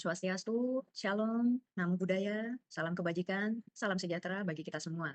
Swastiastu, Shalom, Namo Buddhaya, salam kebajikan, salam sejahtera bagi kita semua.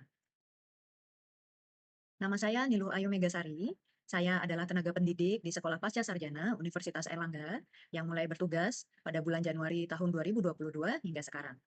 Nama saya Niluh Ayu Megasari. Saya adalah tenaga pendidik di Sekolah Pasca Sarjana Universitas Airlangga yang mulai bertugas pada bulan Januari tahun 2022 hingga sekarang.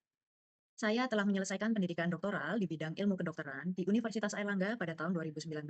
Saya telah menyelesaikan pendidikan doktoral di bidang ilmu kedokteran di Universitas Airlangga pada tahun 2019.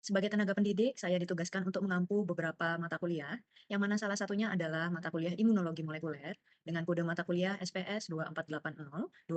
Sebagai tenaga pendidik, saya ditugaskan untuk mengampu beberapa mata kuliah, yang mana salah satunya adalah mata kuliah Imunologi Molekuler dengan kode mata kuliah SPS 2480-2015.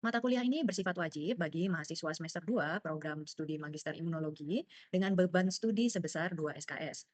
Mata kuliah ini bersifat wajib bagi mahasiswa semester 2 program studi Magister Imunologi dengan beban studi sebesar 2 SKS.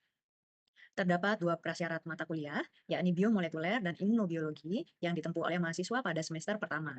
Terdapat dua prasyarat mata kuliah, yakni biomolekuler dan imunobiologi yang ditempuh oleh mahasiswa pada semester pertama.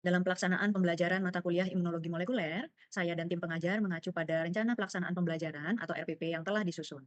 Dalam pelaksanaan pembelajaran mata kuliah imunologi molekuler, saya dan tim pengajar mengacu pada rencana pelaksanaan pembelajaran atau RPP yang telah disusun.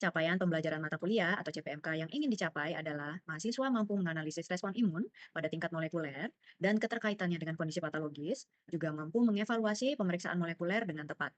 Capaian pembelajaran mata kuliah atau CPMK yang ingin dicapai adalah mahasiswa mampu menganalisis respon imun pada tingkat molekuler dan keterkaitannya dengan kondisi patologis, juga mampu mengevaluasi pemeriksaan molekuler dengan tepat.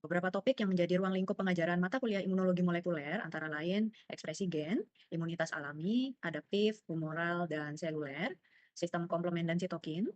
Beberapa topik yang menjadi ruang lingkup pengajaran mata kuliah imunologi molekuler antara lain ekspresi gen, imunitas alami, adaptif, humoral, dan seluler, sistem komplement dan sitokin,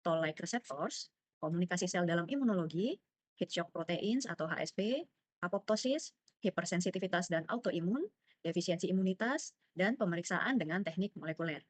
toll-like receptors, komunikasi sel dalam imunologi, heat shock proteins atau HSP, apoptosis, hipersensitivitas dan autoimun, defisiensi imunitas, dan pemeriksaan dengan teknik molekuler.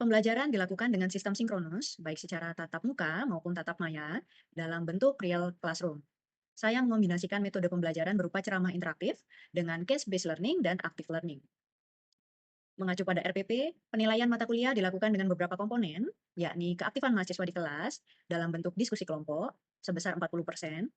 Pembelajaran dilakukan dengan sistem sinkronus, baik secara tatap muka maupun tatap maya, dalam bentuk real classroom. Saya mengombinasikan metode pembelajaran berupa ceramah interaktif dengan case-based learning dan active learning. Mengacu pada RPP, penilaian mata kuliah dilakukan dengan beberapa komponen, yakni keaktifan mahasiswa di kelas dalam bentuk diskusi kelompok sebesar 40%,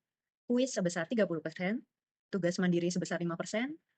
kuis sebesar 30%, tugas mandiri sebesar 5%,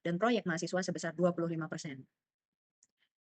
dan proyek mahasiswa sebesar 25%.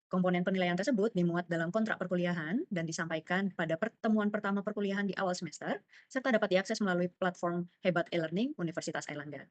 Komponen penilaian tersebut dimuat dalam kontrak perkuliahan dan disampaikan pada pertemuan pertama perkuliahan di awal semester, serta dapat diakses melalui platform Hebat e-Learning Universitas Airlangga.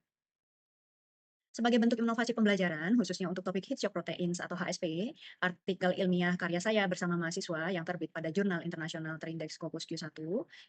Sebagai bentuk inovasi pembelajaran, khususnya untuk topik heat shock proteins atau HSP, artikel ilmiah karya saya bersama mahasiswa yang terbit pada Jurnal International Trindex Scopus Q1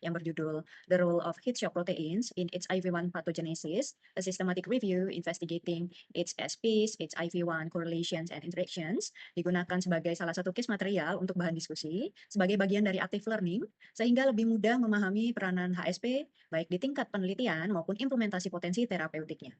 yang berjudul The Role of Heat Shock Proteins in HIV-1 Pathogenesis, a Systematic Review Investigating its SPs, HIV-1 Correlations and Interactions, digunakan sebagai salah satu case material untuk bahan diskusi sebagai bagian dari active learning, sehingga lebih mudah memahami peranan HSP baik di tingkat penelitian maupun implementasi potensi terapeutiknya.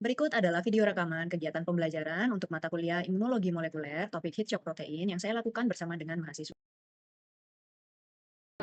Berikut adalah video rekaman kegiatan pembelajaran untuk mata kuliah Imunologi Molekuler topik heat shock protein yang saya lakukan bersama dengan mahasiswa.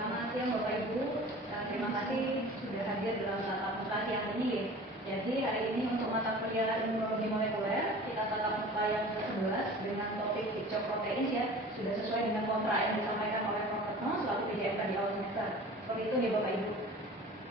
Selamat siang Bapak Ibu, terima kasih sudah hadir dalam tatap muka siang ini. Jadi hari ini untuk mata kuliah Imunologi Molekuler, kita tatap muka yang ke-11 dengan topik heat shock protein ya, sudah sesuai dengan kontrak yang disampaikan oleh Prof. Retno selaku PJMK di awal semester. Seperti itu nih Bapak Ibu.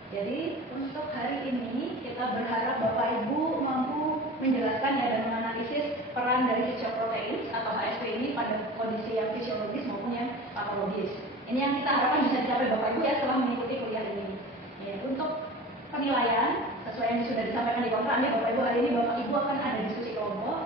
Jadi untuk hari ini kita berharap Bapak Ibu mampu menjelaskan ya dan menganalisis peran dari heat shock protein atau HSP ini pada kondisi yang fisiologis maupun yang patologis. Ini yang kita harapkan bisa dicapai Bapak Ibu ya setelah mengikuti kuliah ini. Ya, untuk penilaian sesuai yang sudah disampaikan di kontrak nih Bapak Ibu, hari ini Bapak Ibu akan ada diskusi kelompok.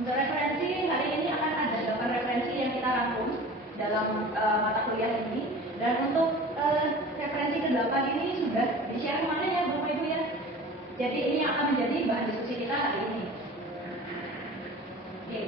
Untuk referensi hari ini akan ada 8 referensi yang kita rangkum dalam mata kuliah ini. Dan untuk referensi ke-8 ini sudah di-share kemana ya Bapak Ibu ya. Jadi ini akan menjadi bahan diskusi kita hari ini. Oke,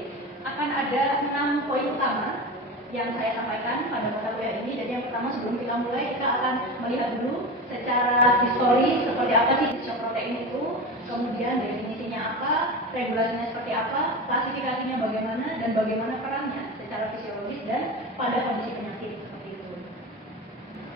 akan ada 6 poin utama yang saya sampaikan pada mata kuliah ini. Jadi yang pertama sebelum kita mulai, kita akan melihat dulu secara histori seperti apa sih shock protein itu, kemudian definisinya apa, regulasinya seperti apa, klasifikasinya bagaimana, dan bagaimana perannya secara fisiologis dan pada kondisi penyakit seperti itu.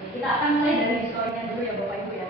Oke, kita akan mulai dari historinya dulu ya Bapak Ibu ya.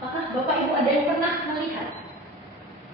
Apakah Bapak Ibu ada yang pernah melihat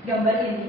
gambar ini?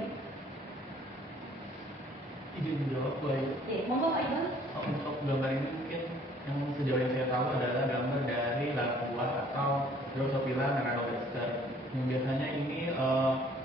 Izin menjawab boleh? Oke, monggo Pak Ibu. Untuk gambar ini mungkin yang sejauh yang saya tahu adalah gambar dari lalat buah atau Drosophila melanogaster. Yang biasanya ini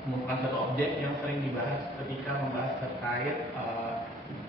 merupakan satu objek yang sering dibahas ketika membahas terkait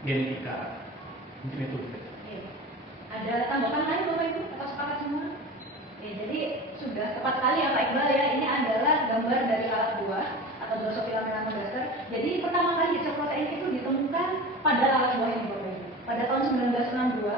genetika. Mungkin itu. Oke. Ada tanggapan lain Bapak Ibu atau sepakat semua? Oke, jadi sudah tepat sekali ya Pak Iqbal ya. Ini adalah gambar dari lalat buah atau Drosophila melanogaster. Jadi pertama kali heat shock protein itu ditemukan pada lalat buah ini Bapak Ibu. Pada tahun 1962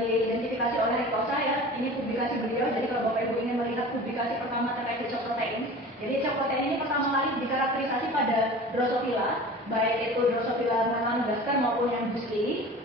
diidentifikasi oleh Ricossa ya. Ini publikasi beliau. Jadi kalau Bapak Ibu ingin melihat publikasi pertama terkait heat shock protein. Jadi heat shock protein ini pertama kali dikarakterisasi pada Drosophila, baik itu Drosophila melanogaster maupun yang Buschii,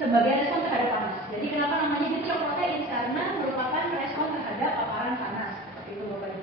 sebagai respon terhadap panas. Jadi kenapa namanya heat shock protein? Karena merupakan respon terhadap paparan panas. Seperti itu Bapak Ibu.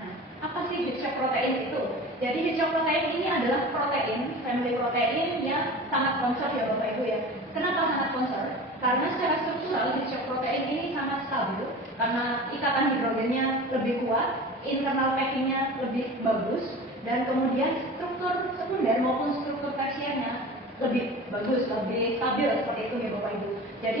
Nah, apa sih heat shock protein itu? Jadi heat shock protein ini adalah protein, family protein yang sangat konserv ya Bapak Ibu ya. Kenapa sangat konserv? Karena secara struktural heat shock protein ini sangat stabil karena ikatan hidrogennya lebih kuat, internal packingnya lebih bagus, dan kemudian struktur sekunder maupun struktur tersiernya lebih bagus, lebih stabil seperti itu ya Bapak Ibu. Jadi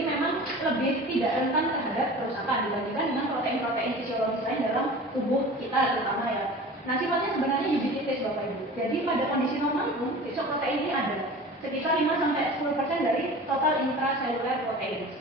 memang lebih tidak rentan terhadap kerusakan dibandingkan dengan protein-protein fisiologis lain dalam tubuh kita terutama ya. Nah sifatnya sebenarnya ubiquitis Bapak Ibu. Jadi pada kondisi normal itu heat shock protein ini ada sekitar 5-10% dari total intracellular protein.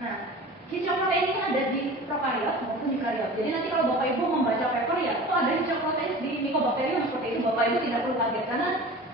Nah, heat shock protein ini ada di prokariot maupun eukariot. Jadi nanti kalau Bapak Ibu membaca paper ya, itu ada heat shock protein di Mycobacterium seperti itu. Bapak Ibu tidak perlu kaget karena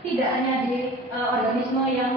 tidak hanya di organisme yang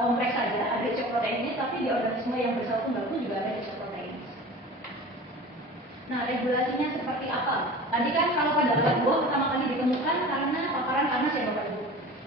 kompleks saja ada heat shock protein ini, tapi di organisme yang bersel tunggal pun juga ada heat shock protein. Nah, regulasinya seperti apa? Tadi kan kalau pada level 2 pertama kali ditemukan karena paparan panas ya Bapak Ibu.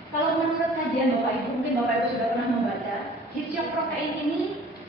Kalau menurut kajian Bapak Ibu, mungkin Bapak Ibu sudah pernah membaca, heat shock protein ini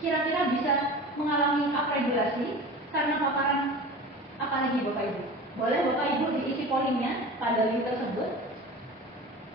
kira-kira bisa mengalami upregulasi karena paparan apa lagi Bapak Ibu? Boleh Bapak Ibu diisi pollingnya pada link tersebut.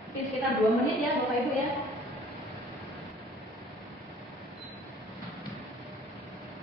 Mungkin sekitar 2 menit ya Bapak Ibu ya.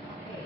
Oke.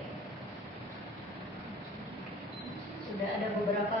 Sudah ada beberapa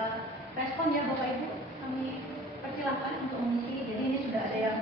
respon ya Bapak Ibu. Kami persilahkan untuk mengisi. Jadi ini sudah ada yang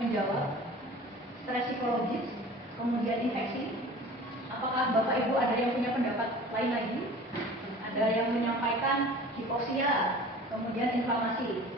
menjawab. Stres psikologis, kemudian infeksi. Apakah Bapak Ibu ada yang punya pendapat lain lagi? Ada yang menyampaikan hipoksia, kemudian inflamasi.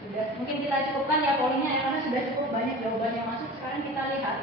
Sudah, mungkin kita cukupkan ya pollingnya ya, karena sudah cukup banyak jawaban yang masuk. Sekarang kita lihat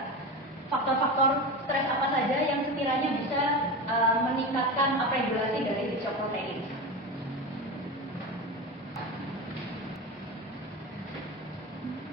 faktor-faktor stres apa saja yang sekiranya bisa meningkatkan upregulasi dari heat shock protein.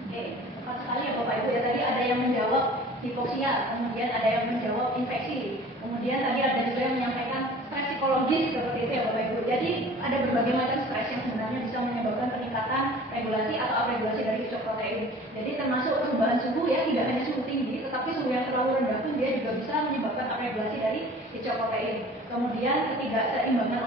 Oke, tepat sekali ya Bapak Ibu ya, tadi ada yang menjawab hipoksia, kemudian ada yang menjawab infeksi, kemudian tadi ada juga yang menyampaikan stres psikologis seperti itu ya Bapak Ibu. Jadi ada berbagai macam stres yang sebenarnya bisa menyebabkan peningkatan regulasi atau upregulasi dari heat shock protein. Jadi termasuk perubahan suhu ya, tidak hanya suhu tinggi, tetapi suhu yang terlalu rendah pun dia juga bisa menyebabkan upregulasi dari heat shock protein. Kemudian ketidakseimbangan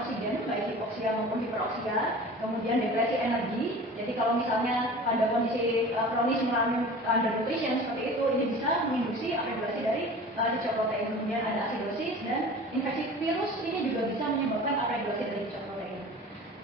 oksigen, baik hipoksia maupun hiperoksia, kemudian depresi energi. Jadi kalau misalnya pada kondisi kronis mengalami undernutrition seperti itu, ini bisa menginduksi upregulasi dari heat shock protein. Kemudian ada asidosis dan infeksi virus, ini juga bisa menyebabkan upregulasi dari heat shock protein.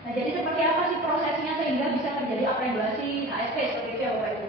Nah, jadi seperti apa sih prosesnya sehingga bisa terjadi upregulasi HSP seperti itu ya Bapak Ibu.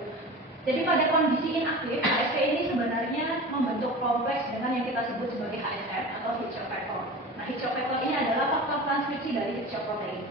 Jadi pada kondisi inaktif, HSP ini sebenarnya membentuk kompleks dengan yang kita sebut sebagai HSF atau heat shock factor. Nah, heat shock factor ini adalah faktor transkripsi dari heat shock protein.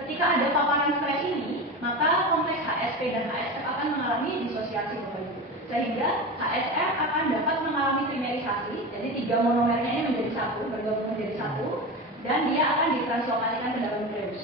Ketika ada paparan stres ini, maka kompleks HSP dan HSF akan mengalami disosiasi Bapak Ibu. Sehingga HSF akan dapat mengalami trimerisasi, jadi 3 monomernya ini menjadi satu, bergabung menjadi satu, dan dia akan ditranslokasikan ke dalam nukleus.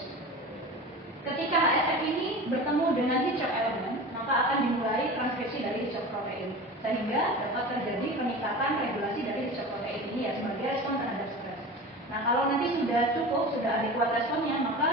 Ketika HSF ini bertemu dengan heat shock elemen, maka akan dimulai transkripsi dari heat shock protein, sehingga dapat terjadi peningkatan regulasi dari heat shock protein ini ya sebagai respon terhadap stres. Nah, kalau nanti sudah cukup, sudah adekuat responnya, maka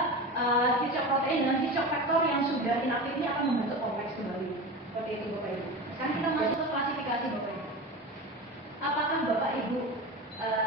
heat shock protein dan heat shock factor yang sudah inaktif ini akan membentuk kompleks kembali. Seperti itu Bapak Ibu. Sekarang kita masuk ke klasifikasi Bapak Ibu. Apakah Bapak Ibu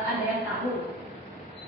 ada yang tahu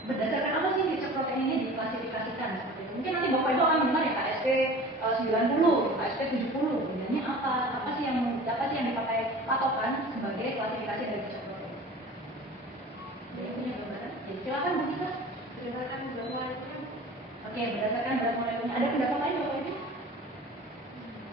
berdasarkan apa sih heat shock protein ini diklasifikasikan seperti itu? Mungkin nanti Bapak Ibu akan mendengar ya KSP 90, KSP 70. Bedanya apa? Apa sih yang dipakai patokan sebagai klasifikasi dari heat shock protein? Jadi punya gambaran? Jadi silakan Bu Nika. Berdasarkan berat molekulnya. Oke, berdasarkan berat molekulnya. Ada pendapat lain Bapak Ibu?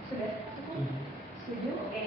Sudah cukup? Setuju? Oke.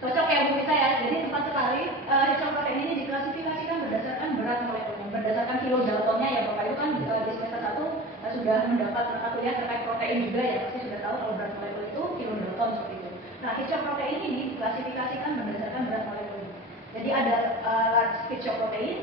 Cocok ya Bu Nika ya. Jadi tepat sekali heat shock protein ini diklasifikasikan berdasarkan berat molekulnya, berdasarkan kilodaltonnya ya Bapak Ibu kan di semester 1 sudah mendapat mata kuliah terkait protein juga ya, pasti sudah tahu kalau berat molekul itu kilodalton seperti itu. Nah, heat shock protein ini diklasifikasikan berdasarkan berat molekulnya. Jadi ada large heat shock protein,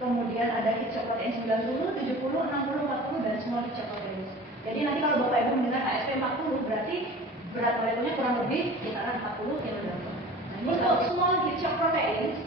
kemudian ada heat shock protein 90, 70, 60, 40 dan small heat shock protein. Jadi nanti kalau Bapak Ibu mendengar HSP 40 berarti berat molekulnya kurang lebih kisaran 40 kilodalton. Nah, ini untuk small heat shock protein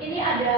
ini ada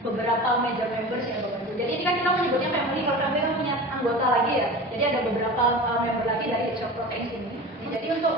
beberapa major members ya Bapak Ibu. Jadi ini kan kita menyebutnya family, kalau family kan punya anggota lagi ya. Jadi ada beberapa member lagi dari heat shock proteins ini. Jadi untuk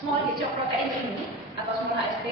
small heat shock proteins ini atau small HSP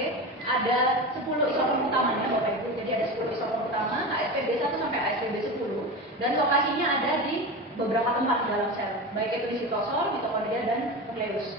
ada 10 isomer utamanya Bapak Ibu. Jadi ada 10 isomer utama HSP B1 sampai HSP B10 dan lokasinya ada di beberapa tempat di dalam sel, baik itu di sitosol, mitokondria dan nukleus.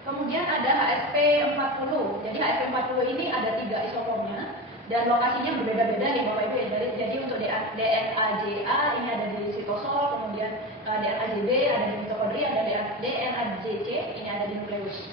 Kemudian ada HSP 40. Jadi HSP 40 ini ada 3 isoformnya dan lokasinya berbeda-beda nih Bapak Ibu ya. Jadi untuk DNAJA ini ada di sitosol, kemudian DNAJB ada di mitokondria dan DNAJC ini ada di nukleus.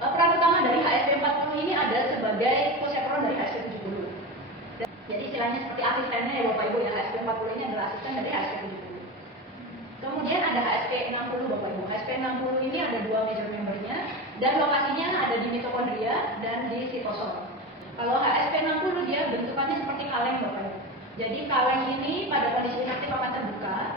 Peran utama dari HSP 40 ini ada sebagai kosepron dari HSP 70. Jadi istilahnya seperti asistennya ya Bapak Ibu ya. HSP 40 ini adalah asisten dari HSP 70. Kemudian ada HSP 60 Bapak Ibu. HSP 60 ini ada 2 major membernya dan lokasinya ada di mitokondria dan di sitosol. Kalau HSP 60 dia bentukannya seperti kaleng Bapak Ibu. Jadi kaleng ini pada kondisi inaktif akan terbuka,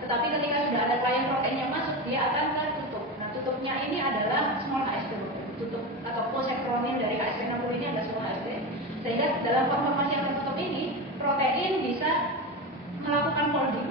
tetapi ketika sudah ada klien protein yang masuk, dia akan tertutup. Nah, tutupnya ini adalah small HSP Bapak Ibu. Tutup atau kosekronin dari HSP 60 ini adalah small HSP. Sehingga dalam konformasi yang tertutup ini, protein bisa melakukan folding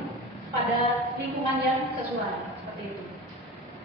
pada lingkungan yang sesuai, seperti itu.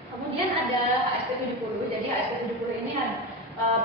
Kemudian ada HSP 70. Jadi HSP 70 ini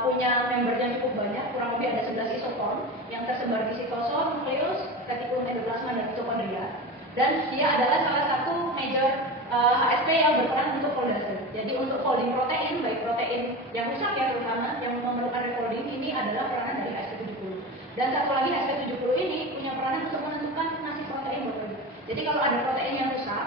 punya member yang cukup banyak, kurang lebih ada 11 isoform yang tersebar di sitosol, nukleus, retikulum endoplasma dan mitokondria. Dan dia adalah salah satu major HSP yang berperan untuk foldase. Jadi untuk folding protein, baik protein yang rusak ya terutama yang memerlukan refolding, ini adalah peranan dari HSP 70. Dan satu lagi HSP 70 ini punya peranan untuk menentukan nasib protein Bapak Ibu. Jadi kalau ada protein yang rusak,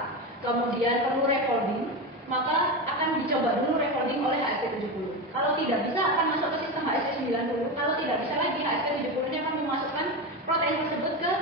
kemudian perlu refolding, maka akan dicoba dulu refolding oleh HSP 70. Kalau tidak bisa akan masuk ke sistem HSP 90. Kalau tidak bisa lagi HSP 70 ini akan memasukkan protein tersebut ke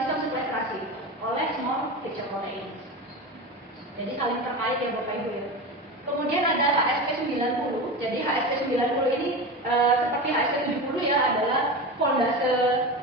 sistem sekwestrasi oleh small heat shock protein. Jadi saling terkait ya Bapak Ibu ya. Kemudian ada HSP 90. Jadi HSP 90 ini seperti HSP 70 ya adalah foldase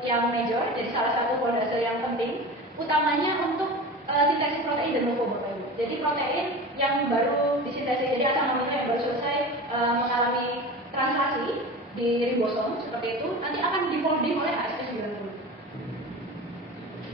yang major. Jadi salah satu foldase yang penting. Utamanya untuk sintesis protein de novo Bapak Ibu. Jadi protein yang baru disintesis, jadi asam amino yang baru selesai mengalami translasi di ribosom seperti itu, nanti akan difolding oleh HSP 90.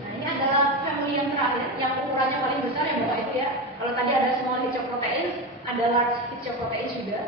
Nah ini adalah family yang terakhir, yang ukurannya paling besar ya Bapak Ibu ya. Kalau tadi ada small heat shock protein, ada large heat shock protein juga.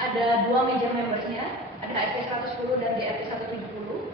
Ada 2 major membersnya, ada HSP 110 dan GRT 170.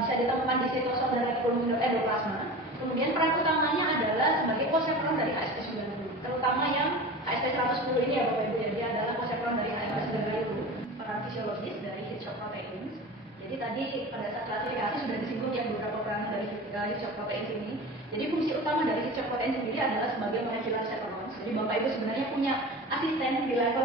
Bisa ditemukan di sitosol dan retikulum endoplasma. Kemudian peran utamanya adalah sebagai kosepron dari HSP 90, terutama yang HSP 110 ini ya Bapak Ibu. Jadi adalah kosepron dari HSP 90. Peran fisiologis dari heat shock proteins. Jadi tadi pada saat klasifikasi sudah disinggung ya beberapa peran dari heat shock proteins ini. Jadi fungsi utama dari heat shock protein sendiri adalah sebagai molecular chaperones. Jadi Bapak Ibu sebenarnya punya asisten di level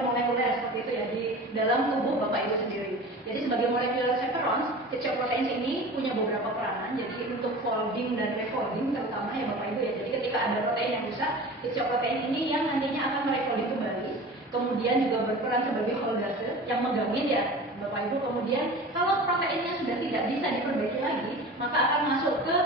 molekuler seperti itu ya di dalam tubuh Bapak Ibu sendiri. Jadi sebagai molecular chaperones, heat shock proteins ini punya beberapa peranan. Jadi untuk folding dan refolding terutama ya Bapak Ibu ya. Jadi ketika ada protein yang rusak, heat shock protein ini yang nantinya akan merefolding kembali. Kemudian juga berperan sebagai holdase yang mengganggu ya Bapak Ibu. Kemudian kalau proteinnya sudah tidak bisa diperbaiki lagi, maka akan masuk ke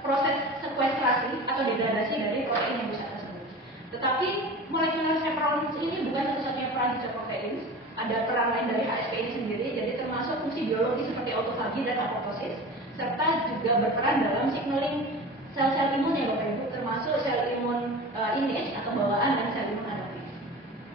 proses sekwestrasi atau degradasi dari protein yang rusak tersebut. Tetapi molecular chaperones ini bukan satu-satunya peran heat shock proteins. Ada peran lain dari HSP ini sendiri, jadi termasuk fungsi biologi seperti autofagi dan apoptosis, serta juga berperan dalam signaling sel-sel imun ya Bapak Ibu, termasuk sel imun innate atau bawaan dan sel imun adaptif.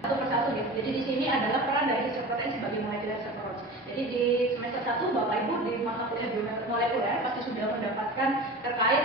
Satu persatu ya. Jadi di sini adalah peran dari heat shock protein sebagai molecular chaperones. Jadi di semester 1 Bapak Ibu di mata kuliah biomolekuler pasti sudah mendapatkan terkait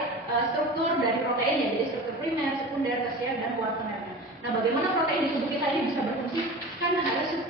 struktur dari protein ya, jadi struktur primer, sekunder, tersier dan kuartener. Nah, bagaimana protein di tubuh kita ini bisa berfungsi? Kan harus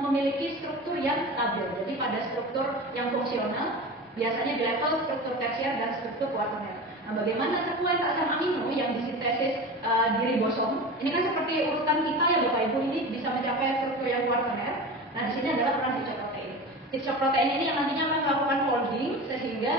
memiliki struktur yang stabil. Jadi pada struktur yang fungsional biasanya di level struktur tersier dan struktur kuartener. Nah, bagaimana sekuens asam amino yang disintesis di ribosom? Ini kan seperti urutan kita ya Bapak Ibu, ini bisa mencapai struktur yang kuartener. Nah, di sini adalah peran heat shock protein. Heat shock protein ini yang nantinya akan melakukan folding sehingga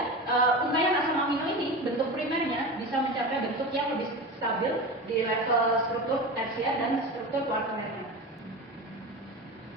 untaian asam amino ini bentuk primernya bisa mencapai bentuk yang lebih stabil di level struktur tersier dan struktur kuartenernya.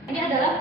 Ini adalah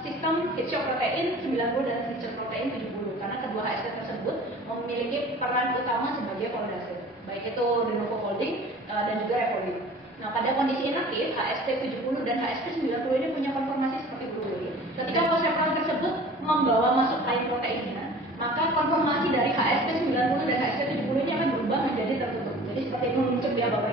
sistem heat shock protein 90 dan heat shock protein 70 karena kedua HSP tersebut memiliki peran utama sebagai foldase, baik itu de novo folding dan juga refolding. Nah, pada kondisi inaktif HSP 70 dan HSP 90 ini punya konformasi seperti berikut. Ketika konseptor tersebut tersebut membawa masuk kain proteinnya, maka konformasi dari HSP90 dan HSP70 ini akan berubah menjadi tertutup. Jadi seperti itu muncul ya Bapak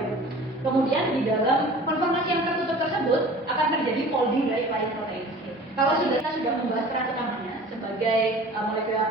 Ibu. Kemudian di dalam konformasi yang tertutup tersebut akan terjadi folding dari kain protein. Kalau kita sudah membahas peran utamanya sebagai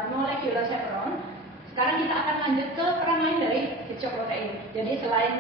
molecular chaperone, sekarang kita akan lanjut ke peran lain dari heat shock protein. Jadi selain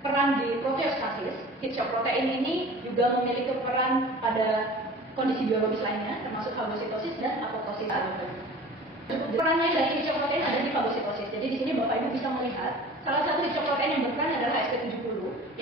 peran di proteostasis, heat shock protein ini juga memiliki peran pada kondisi biologis lainnya, termasuk fagositosis dan apoptosis. Perannya dari heat shock protein ada di fagositosis. Jadi di sini Bapak Ibu bisa melihat salah satu heat shock protein yang berperan adalah HSP70,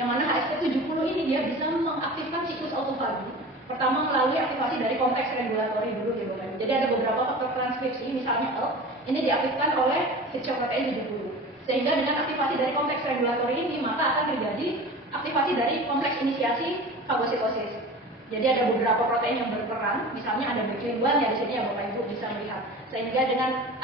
yang mana HSP70 ini dia bisa mengaktifkan siklus autofagi. Pertama melalui aktivasi dari kompleks regulatori dulu ya Bapak Ibu. Jadi ada beberapa faktor transkripsi, misalnya ELK, ini diaktifkan oleh heat shock protein 70. Sehingga dengan aktivasi dari kompleks regulatori ini, maka akan terjadi aktivasi dari kompleks inisiasi fagositosis. Jadi ada beberapa protein yang berperan, misalnya ada Bacillin-1 yang di sini ya Bapak Ibu bisa melihat. Sehingga dengan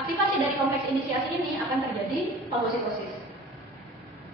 aktivasi dari kompleks inisiasi ini akan terjadi fagositosis.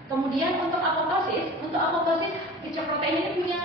Kemudian untuk apoptosis heat shock protein ini punya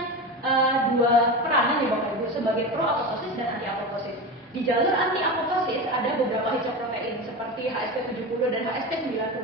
dua peranan ya Bapak Ibu sebagai pro-apoptosis dan anti-apoptosis. Di jalur anti-apoptosis ada beberapa heat shock protein seperti HSP70 dan HSP90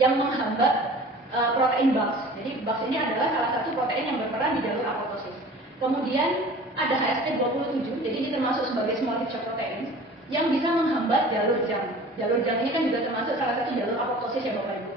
yang menghambat protein BAX. Jadi BAX ini adalah salah satu protein yang berperan di jalur apoptosis. Kemudian ada HSP27, jadi ini termasuk sebagai small heat shock protein yang bisa menghambat jalur JAM. Jalur JAM ini kan juga termasuk salah satu jalur apoptosis ya Bapak Ibu.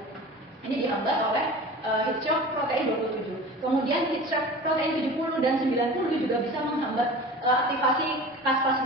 Ini dihambat oleh heat shock protein 27. Kemudian heat shock protein 70 dan 90 juga bisa menghambat aktivasi Cas9,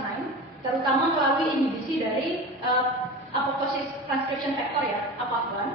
terutama melalui inhibisi dari apoptosis transcription factor ya, APAF1,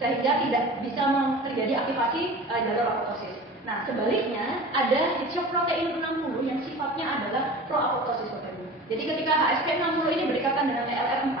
sehingga tidak bisa terjadi aktivasi jalur apoptosis. Nah, sebaliknya ada heat shock protein 60 yang sifatnya adalah pro-apoptosis Bapak Ibu. Jadi ketika HSP60 ini berikatan dengan LR4,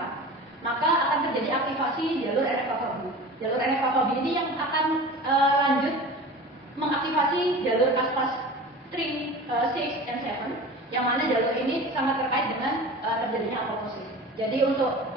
maka akan terjadi aktivasi jalur NF-κB. Jalur NF-κB ini yang akan lanjut mengaktifasi jalur Cas3, 6, and 7, yang mana jalur ini sangat terkait dengan terjadinya apoptosis. Jadi untuk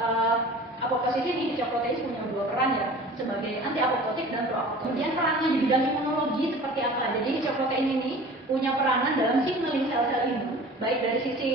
apoptosis ini heat shock protein punya dua peran ya, sebagai anti-apoptotik dan pro-apoptotik. Kemudian perannya di bidang imunologi seperti apa? Jadi heat shock protein ini punya peranan dalam signaling sel-sel imun, baik dari sisi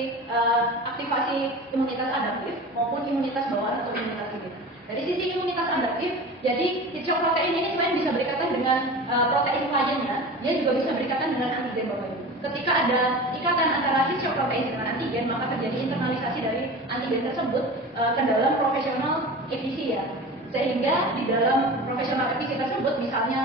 aktivasi imunitas adaptif maupun imunitas bawaan atau imunitas innate. Dari sisi imunitas adaptif, jadi heat shock protein ini selain bisa berikatan dengan protein lainnya, dia juga bisa berikatan dengan antigen Bapak Ibu. Ketika ada ikatan antara heat shock protein dengan antigen, maka terjadi internalisasi dari antigen tersebut ke dalam profesional APC ya. Sehingga di dalam profesional APC tersebut, misalnya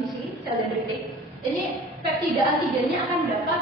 BC, sel dendritik, ini peptida antigennya akan dapat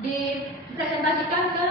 dipresentasikan ke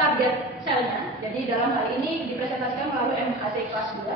target selnya. Jadi dalam hal ini dipresentasikan melalui MHC kelas 2.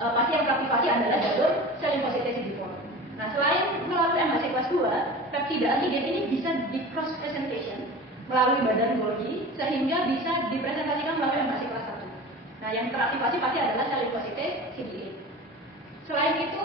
Pasti yang teraktivasi adalah jalur sel limfositis CD4. Nah, selain melalui MHC kelas 2, peptida antigen ini bisa di cross presentation melalui badan Golgi sehingga bisa dipresentasikan melalui MHC kelas 1. Nah, yang teraktivasi pasti adalah sel limfositis CD8. Selain itu,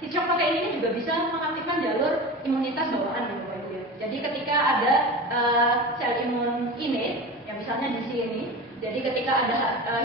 heat shock protein ini juga bisa mengaktifkan jalur imunitas bawaan ya Bapak Ibu ya. Jadi ketika ada sel imun innate, yang misalnya di sini, jadi ketika ada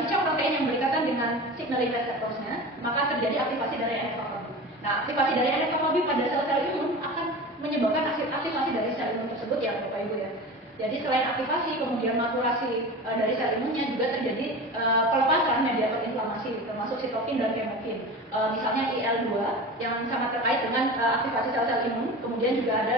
heat shock protein yang berikatan dengan signaling receptorsnya, maka terjadi aktivasi dari NF-κB. Nah, aktivasi dari NF-κB pada sel-sel imun akan menyebabkan aktivasi dari sel imun tersebut ya Bapak Ibu ya. Jadi selain aktivasi, kemudian maturasi dari sel imunnya juga terjadi pelepasan mediator inflamasi, termasuk sitokin dan kemokin. Misalnya IL-2 yang sangat terkait dengan aktivasi sel-sel imun, kemudian juga ada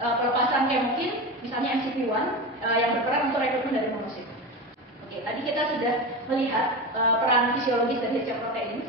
pelepasan kemokin, misalnya MCP1 yang berperan untuk rekrutmen dari monosit. Oke, tadi kita sudah melihat peran fisiologis dari heat shock protein.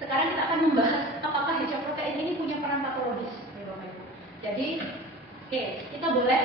Sekarang kita akan membahas apakah heat shock protein ini punya peran patologis. Jadi, oke, kita boleh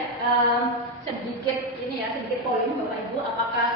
sedikit polling Bapak Ibu, apakah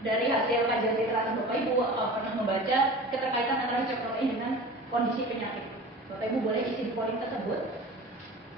dari hasil kajian literatur Bapak Ibu pernah membaca keterkaitan antara heat shock protein dengan kondisi penyakit. Bapak Ibu boleh isi di polling tersebut.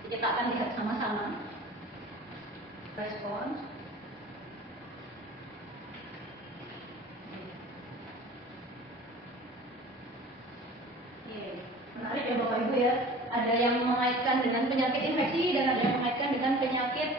Kita akan lihat sama-sama respons. Menarik ya Bapak Ibu ya. Ada yang mengaitkan dengan penyakit infeksi dan ada yang mengaitkan dengan penyakit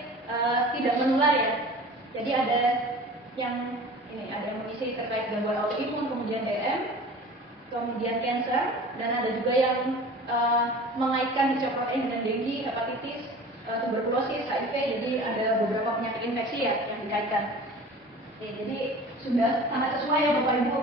tidak menular ya. Jadi ada yang mengisi terkait gangguan autoimun, kemudian DM, kemudian cancer, dan ada juga yang mengaitkan heat shock protein dengan dengue, hepatitis, tuberkulosis, HIV, jadi ada beberapa penyakit infeksi ya yang dikaitkan. Oke, jadi sudah sangat sesuai ya Bapak Ibu.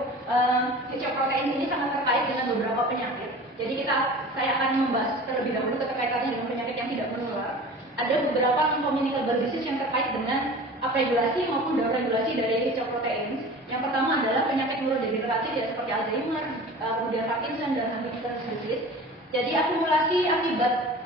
Hijau protein ini sangat terkait dengan beberapa penyakit. Jadi saya akan membahas terlebih dahulu keterkaitannya dengan penyakit yang tidak menular. Ada beberapa non-communicable disease yang terkait dengan upregulasi maupun downregulasi dari hijau protein. Yang pertama adalah penyakit neurodegeneratif ya seperti Alzheimer, kemudian Parkinson dan Huntington's disease. Jadi akumulasi akibat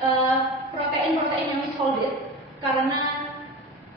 protein-protein yang misfolded karena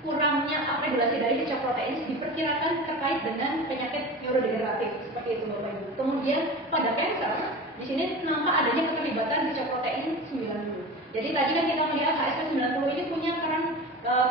kurangnya upregulasi dari hijau protein diperkirakan terkait dengan penyakit neurodegeneratif seperti itu Bapak Ibu. Kemudian pada kanker di sini nampak adanya keterlibatan hijau protein 90. Jadi tadi kan kita melihat HSP90 ini punya peran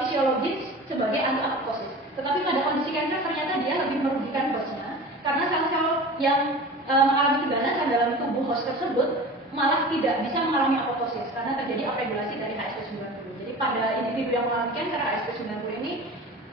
fisiologis sebagai anti-apoptosis. Tetapi pada kondisi kanker ternyata dia lebih merugikan hostnya karena sel-sel yang mengalami keganasan dalam tubuh host tersebut malah tidak bisa mengalami apoptosis karena terjadi upregulasi dari HSP90. Jadi pada individu yang mengalami kanker HSP90 ini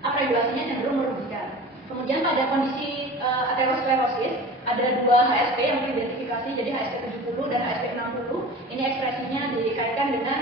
upregulasinya cenderung merugikan. Kemudian pada kondisi aterosklerosis ada dua HSP yang teridentifikasi, jadi HSP70 dan HSP60. Ini ekspresinya dikaitkan dengan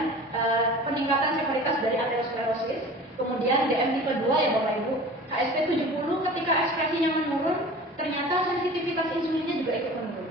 peningkatan severitas dari aterosklerosis. Kemudian DM tipe 2 ya Bapak Ibu, HSP70 ketika ekspresinya menurun, ternyata sensitivitas insulinnya juga ikut menurun.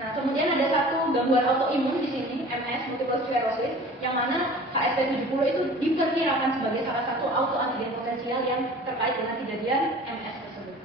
Nah, kemudian ada satu gangguan autoimun di sini, MS, multiple sclerosis, yang mana HSP70 itu diperkirakan sebagai salah satu autoantigen potensial yang terkait dengan kejadian MS tersebut.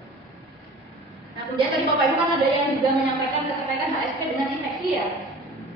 Nah, kemudian tadi Bapak Ibu kan ada yang juga menyampaikan keterkaitan HSP dengan infeksi ya.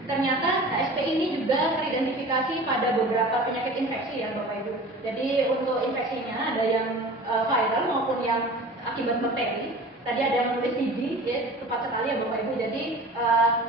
Ternyata HSP ini juga teridentifikasi pada beberapa penyakit infeksi ya Bapak Ibu. Jadi untuk infeksinya ada yang viral maupun yang akibat bakteri. Tadi ada yang menulis TB, ya, tepat sekali ya Bapak Ibu. Jadi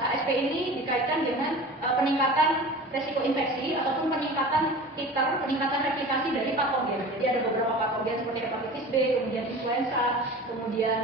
HSP ini dikaitkan dengan peningkatan resiko infeksi ataupun peningkatan titer, peningkatan replikasi dari patogen. Jadi ada beberapa patogen seperti hepatitis B, kemudian influenza, kemudian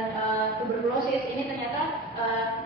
tuberkulosis. Ini ternyata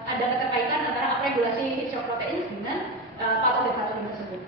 ada keterkaitan antara upregulasi hijau protein dengan patogen-patogen tersebut.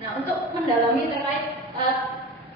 Nah, untuk mendalami terkait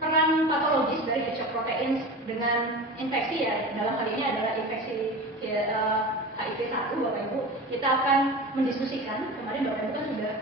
peran patologis dari hijau protein dengan infeksi ya, dalam hal ini adalah infeksi HIV-1 Bapak Ibu, kita akan mendiskusikan. Kemarin Bapak Ibu kan sudah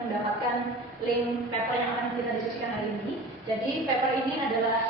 mendapatkan link paper yang akan kita diskusikan hari ini. Jadi paper ini adalah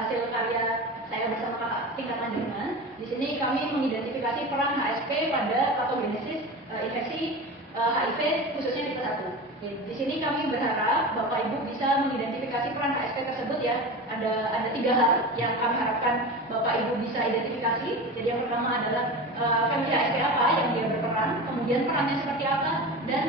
hasil karya saya bersama kakak tingkat lanjutan. Di sini kami mengidentifikasi peran HSP pada patogenesis infeksi HIV khususnya tipe 1. Di sini kami berharap Bapak Ibu bisa mengidentifikasi peran HSP tersebut ya. Ada 3 hal yang kami harapkan Bapak Ibu bisa identifikasi. Jadi yang pertama adalah famili HSP apa yang dia berperan, kemudian perannya seperti apa, dan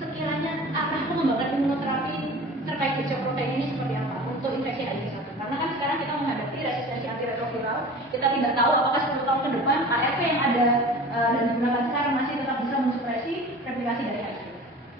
sekiranya arah pengembangan imunoterapi terkait hijau protein ini seperti apa untuk infeksi HIV-1. Karena kan sekarang kita menghadapi resistensi antiretroviral, kita tidak tahu apakah 10 tahun ke depan ARV yang ada dan digunakan sekarang masih tetap bisa mensupresi replikasi dari HIV.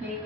Baik.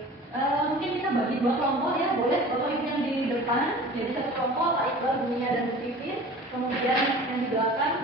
Mungkin kita bagi 2 kelompok ya, boleh Bapak Ibu yang di depan, jadi satu kelompok Pak Iqbal, Bu Nia dan Bu Pipin, kemudian yang di belakang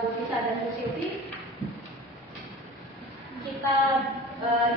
Bu Fisa dan Bu Silvi. Kita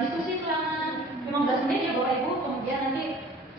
diskusi selama 15 menit ya Bapak Ibu, kemudian nanti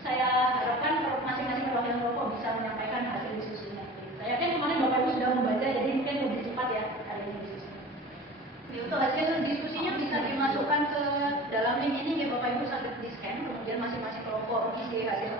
saya harapkan masing-masing perwakilan kelompok bisa menyampaikan hasil diskusinya. Saya yakin kemarin Bapak Ibu sudah membaca, jadi mungkin lebih cepat ya hari ini diskusinya. Untuk hasil diskusinya bisa dimasukkan ke dalam link ini ya Bapak Ibu, sambil di scan, kemudian masing-masing kelompok isi hasil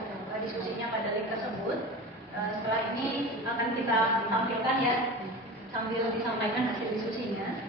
diskusinya pada link tersebut. Setelah ini akan kita tampilkan ya sambil disampaikan hasil diskusinya.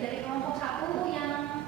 Dari kelompok 1 yang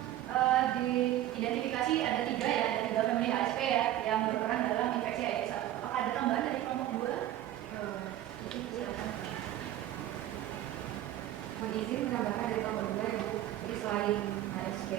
diidentifikasi ada 3 ya, ada 3 famili HSP ya yang berperan dalam infeksi HIV-1. Apakah ada tambahan dari kelompok 2? Mohon izin menambahkan dari kelompok 2 ya Bu. Jadi selain HSP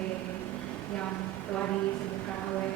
yang telah disebutkan oleh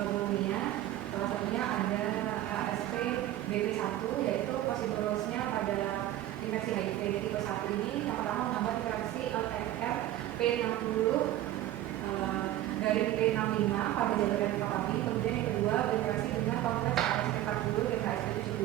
umumnya. Salah satunya ada ASP BP1, yaitu possible loss-nya pada infeksi HIV tipe 1 ini yang pertama menghambat interaksi LTR P60 dari P65 pada jalur rentokapi. Kemudian yang kedua berinteraksi dengan kompleks ASP40 dan ASP70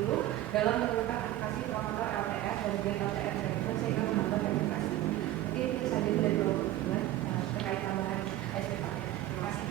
dalam menurunkan aktivasi promotor LTR dan gen LTR sehingga menghambat interaksi. Jadi itu saja dari kelompok kedua terkait tambahan ASP40. Terima kasih.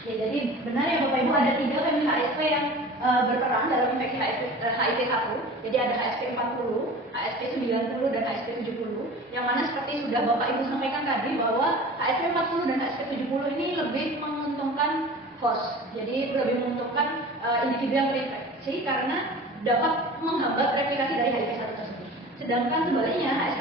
Ya, jadi benar ya Bapak Ibu, ada 3 famili HSP yang berperan dalam infeksi HIV1. Jadi ada HSP 40, HSP 90, dan HSP 70. Yang mana seperti sudah Bapak Ibu sampaikan tadi bahwa HSP 40 dan HSP 70 ini lebih menguntungkan host. Jadi lebih menguntungkan individu yang terinfeksi karena dapat menghambat replikasi dari HIV1 tersebut. Sedangkan sebaliknya HSP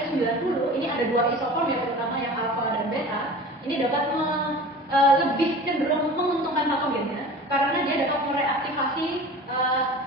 90 ini ada 2 isoform ya, terutama yang alfa dan beta. Ini dapat lebih cenderung menguntungkan patogennya karena dia dapat mereaktivasi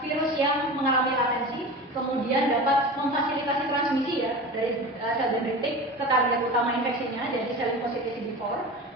virus yang mengalami latensi, kemudian dapat memfasilitasi transmisi ya dari sel dendritik ke target utama infeksinya, jadi sel limfosit CD4,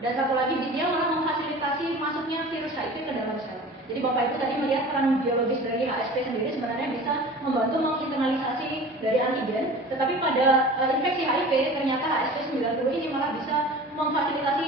dan satu lagi dia malah memfasilitasi masuknya virus HIV ke dalam sel. Jadi Bapak Ibu tadi melihat peran biologis dari HSP sendiri sebenarnya bisa membantu menginternalisasi dari antigen, tetapi pada infeksi HIV ternyata HSP 90 ini malah bisa memfasilitasi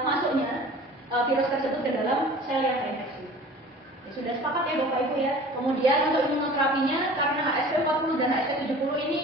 masuknya virus tersebut ke dalam sel yang terinfeksi. Ya, sudah sepakat ya Bapak Ibu ya. Kemudian untuk imunoterapinya, karena HSP 40 dan HSP 70 ini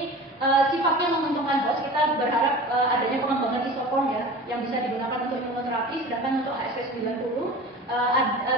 sifatnya menguntungkan host, kita berharap adanya pengembangan isoform ya yang bisa digunakan untuk imunoterapi. Sedangkan untuk HSP 90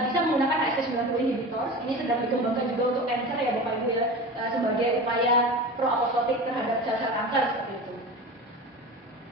bisa menggunakan HSP 90 inhibitors. Ini sedang dikembangkan juga untuk kanker ya Bapak Ibu ya, sebagai upaya pro-apoptotik terhadap sel-sel kanker seperti itu.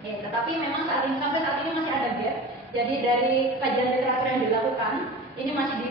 Ya, tetapi memang sampai saat ini masih ada gap. Jadi dari kajian literatur yang dilakukan, ini masih di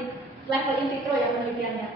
level in vitro ya penelitiannya.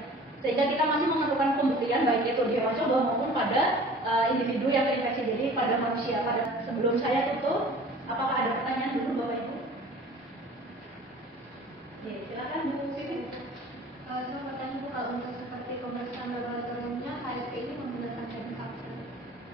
Sehingga kita masih memerlukan pembuktian baik itu di hewan coba maupun pada individu yang terinfeksi, jadi pada manusia. Sebelum saya tutup, apakah ada pertanyaan dulu Bapak Ibu? Ya, silakan Bu Pipin. Saya mau tanya Bu, kalau untuk seperti pemeriksaan laboratoriumnya HSP ini menggunakan teknik apa?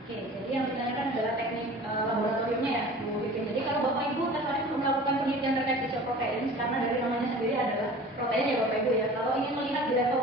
Oke, jadi yang ditanyakan adalah teknik laboratoriumnya ya Bu Pipin. Jadi kalau Bapak Ibu tertarik melakukan penelitian terkait isoprotein, karena dari namanya sendiri adalah protein ya Bapak Ibu ya. Kalau ingin melihat di level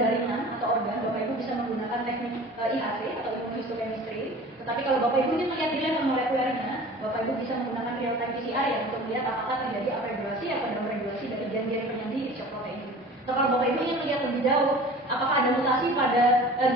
jaringan atau organ, Bapak Ibu bisa menggunakan teknik IHC atau immunohistochemistry. Tetapi kalau Bapak Ibu ingin melihat di level molekulernya, Bapak Ibu bisa menggunakan real time PCR ya untuk melihat apakah terjadi upregulasi atau downregulasi dari gen-gen penyandi isoprotein. Atau kalau Bapak Ibu ingin melihat lebih jauh, apakah ada mutasi pada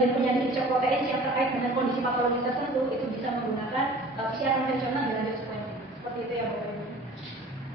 gen penyandi isoprotein yang terkait dengan kondisi patologi tertentu, itu bisa menggunakan PCR konvensional dengan sequencing. Seperti itu ya Bapak Ibu.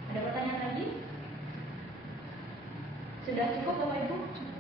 Ada pertanyaan lagi? Sudah cukup Bapak Ibu?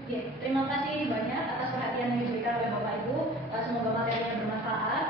Ya, terima kasih banyak atas perhatian yang diberikan oleh Bapak Ibu. Semoga materinya bermanfaat.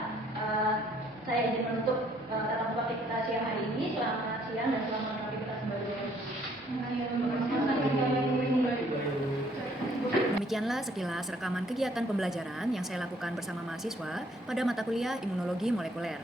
Saya izin menutup tatap muka kita siang hari ini. Selamat siang dan selamat beraktivitas kembali. Demikianlah sekilas rekaman kegiatan pembelajaran yang saya lakukan bersama mahasiswa pada mata kuliah Imunologi Molekuler.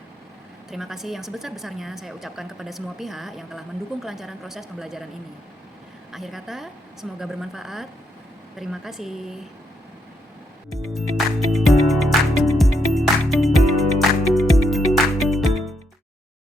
Terima kasih yang sebesar-besarnya saya ucapkan kepada semua pihak yang telah mendukung kelancaran proses pembelajaran ini. Akhir kata, semoga bermanfaat. Terima kasih.